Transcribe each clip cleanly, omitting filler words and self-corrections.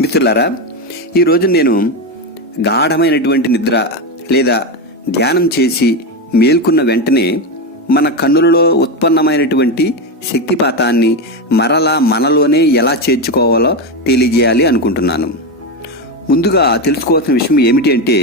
మిత్రులారా, ఈరోజు నేను గాఢమైనటువంటి నిద్ర లేదా ధ్యానం చేసి మేల్కొన్న వెంటనే మన కన్నులలో ఉత్పన్నమైనటువంటి శక్తిపాతాన్ని మరలా మనలోనే ఎలా చేర్చుకోవాలో తెలియజేయాలి అనుకుంటున్నాను. ముందుగా తెలుసుకోవాల్సిన విషయం ఏమిటి అంటే,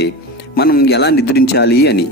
మనం ఎలా నిద్రించాలి అని.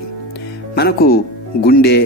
మనకు గుండె,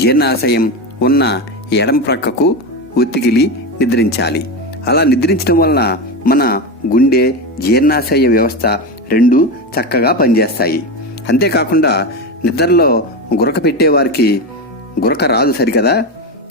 జీర్ణాశయం ఉన్న ఎడమ ప్రక్కకు ఒత్తిగిలి నిద్రించాలి. అలా నిద్రించడం వలన మన గుండె, జీర్ణాశయ వ్యవస్థ రెండు చక్కగా పనిచేస్తాయి. అంతేకాకుండా నిద్రలో గురక పెట్టేవారికి గురక రాదు సరికదా,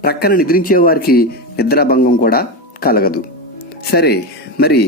ప్రక్కన నిద్రించేవారికి నిద్రాభంగం కూడా కలగదు. సరే, మరి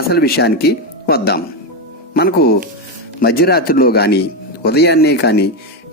అసలు విషయానికి వద్దాం. మనకు మధ్యరాత్రిలో కానీ ఉదయాన్నే కానీ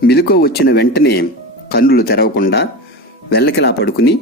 మెలకువ వచ్చిన వెంటనే కన్నులు తెరవకుండా వెల్లకిలా పడుకుని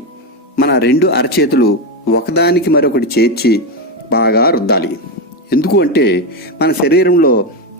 మన రెండు అరచేతులు ఒకదానికి మరొకటి చేర్చి బాగా రుద్దాలి. ఎందుకు అంటే, మన శరీరంలో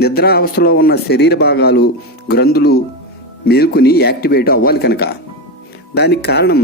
నిద్రావస్థలో ఉన్న శరీర భాగాలు, గ్రంథులు మేల్కొని యాక్టివేట్ అవ్వాలి కనుక. దానికి కారణం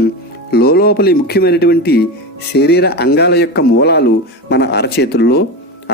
లోపలి ముఖ్యమైనటువంటి శరీర అంగాల యొక్క మూలాలు మన అరచేతుల్లో,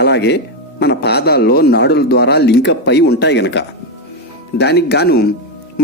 అలాగే మన పాదాల్లో నాడుల ద్వారా లింకప్ అయి ఉంటాయి గనక. దానికి గాను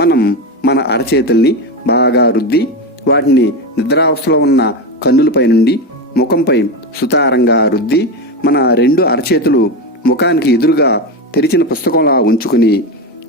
మనం మన అరచేతుల్ని బాగా రుద్ది వాటిని నిద్రావస్థలో ఉన్న కన్నులపై నుండి ముఖంపై సుతారంగా రుద్ది మన రెండు అరచేతులు ముఖానికి ఎదురుగా తెరిచిన పుస్తకంలా ఉంచుకుని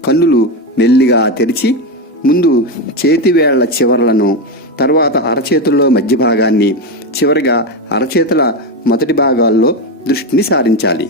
కన్నులు మెల్లిగా తెరిచి ముందు చేతివేళ్ల చివర్లను, తర్వాత అరచేతుల్లో మధ్య భాగాన్ని, చివరిగా అరచేతుల మొదటి భాగాల్లో దృష్టిని సారించాలి.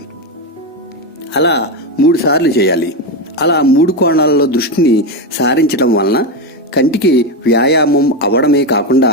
అలా 3 సార్లు చేయాలి. అలా 3 కోణాలలో దృష్టిని సారించడం వలన కంటికి వ్యాయామం అవ్వడమే కాకుండా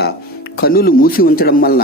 కన్నులు మూసి ఉంచడం వలన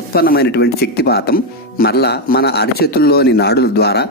ఉత్పన్నమైనటువంటి శక్తిపాతం మరలా మన అరచేతుల్లోని నాడుల ద్వారా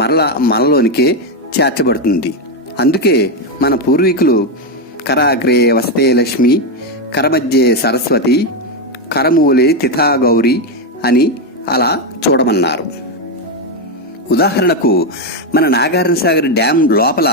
మరలా మనలోనికే చేర్చబడుతుంది. అందుకే మన పూర్వీకులు కరాగ్రే వస్తే లక్ష్మి, కరమధ్యే సరస్వతి, కరమూలే తిథా గౌరి అని అలా చూడమన్నారు. ఉదాహరణకు మన నాగార్జున సాగర్ డ్యాం లోపల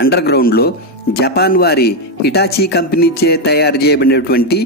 అండర్ గ్రౌండ్లో జపాన్ వారి హిటాచీ కంపెనీచే తయారు చేయబడినటువంటి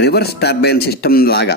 రివర్స్ టర్బైన్ సిస్టమ్ లాగా.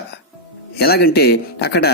ఎలాగంటే, అక్కడ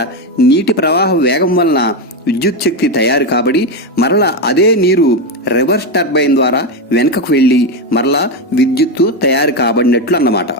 నీటి ప్రవాహ వేగం వలన విద్యుత్ శక్తి తయారు కాబడి మరలా అదే నీరు రివర్స్ టర్బైన్ ద్వారా వెనుకకు వెళ్ళి మరలా విద్యుత్తు తయారు కాబడినట్లు అన్నమాట.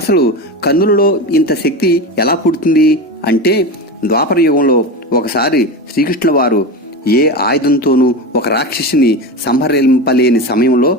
అసలు కన్నులలో ఇంత శక్తి ఎలా పుడుతుంది అంటే, ద్వాపర యుగంలో ఒకసారి శ్రీకృష్ణుల వారు ఏ ఆయుధంతోనూ ఒక రాక్షసుని సంహరింపలేని సమయంలో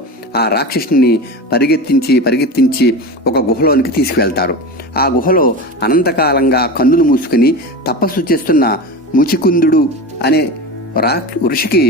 ఆ రాక్షసుని పరిగెత్తించి ఒక గుహలోనికి తీసుకువెళ్తారు. ఆ గుహలో అనంతకాలంగా కన్నులు మూసుకుని తపస్సు చేస్తున్న ముచికుందుడు అనే ఋషికి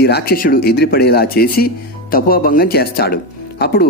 ఈ రాక్షసుడు ఎదిరిపడేలా చేసి తపోభంగం చేస్తాడు. అప్పుడు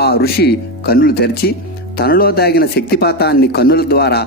ఆ ఋషి కన్నులు తెరిచి తనలో దాగిన శక్తిపాతాన్ని కన్నుల ద్వారా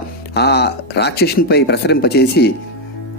ఆ రాక్షసునిపై ప్రసరింపచేసి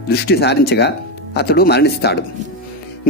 దృష్టి సారించగా అతడు మరణిస్తాడు.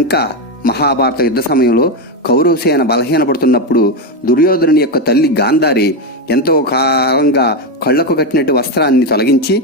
ఇంకా మహాభారత యుద్ధ సమయంలో కౌరవసేన బలహీనపడుతున్నప్పుడు దుర్యోధనుని యొక్క తల్లి గాంధారి ఎంతో కాలంగా కళ్లకు కట్టినట్టు వస్త్రాన్ని తొలగించి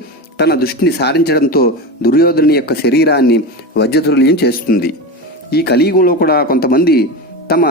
తన దృష్టిని సారించడంతో దుర్యోధనుని యొక్క శరీరాన్ని వజ్రతుల్యం చేస్తుంది. ఈ కలియుగంలో కూడా కొంతమంది తమ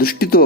దృష్టితో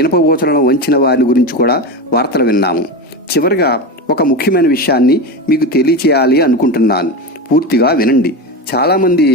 ఇనప ఊచలను వంచిన వారిని గురించి కూడా వార్తలు విన్నాము. చివరిగా ఒక ముఖ్యమైన విషయాన్ని మీకు తెలియచేయాలి అనుకుంటున్నాను. పూర్తిగా వినండి. చాలామంది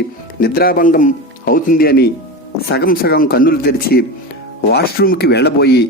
నిద్రాభంగం అవుతుంది అని సగం కన్నులు తెరిచి వాష్రూమ్కి వెళ్ళబోయి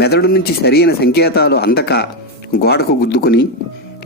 మెదడు నుంచి సరైన సంకేతాలు అందక గోడకు గుద్దుకొని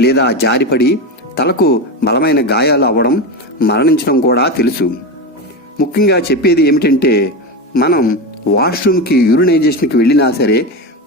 లేదా జారిపడి తలకు బలమైన గాయాలు అవ్వడం, మరణించడం కూడా తెలుసు. ముఖ్యంగా చెప్పేది ఏమిటంటే, మనం వాష్రూమ్కి యూరినైజేషన్కి వెళ్ళినా సరే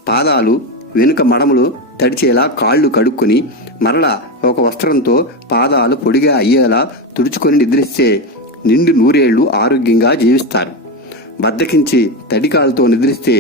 పాదాలు వెనుక మడమలు తడిచేలా కాళ్ళు కడుక్కొని మరలా ఒక వస్త్రంతో పాదాలు పొడిగా అయ్యేలా తుడుచుకొని నిద్రిస్తే నిండు 100 ఏళ్లు ఆరోగ్యంగా జీవిస్తారు. బద్దకించి తడికాలతో నిద్రిస్తే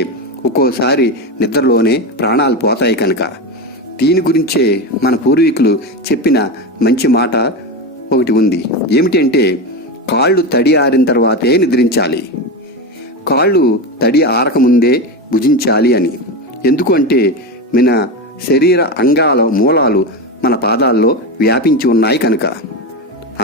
ఒక్కోసారి నిద్రలోనే ప్రాణాలు పోతాయి కనుక. దీని గురించే మన పూర్వీకులు చెప్పిన మంచి మాట ఒకటి ఉంది. ఏమిటంటే, కాళ్ళు తడి ఆరిన తర్వాతే నిద్రించాలి, కాళ్ళు తడి ఆరకముందే భుజించాలి అని. ఎందుకు అంటే, మన శరీర అంగాల మూలాలు మన పాదాల్లో వ్యాపించి ఉన్నాయి కనుక.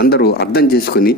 అందరూ అర్థం చేసుకుని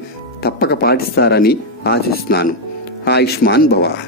తప్పక పాటిస్తారని ఆశిస్తున్నాను. ఆయుష్మాన్ భవ.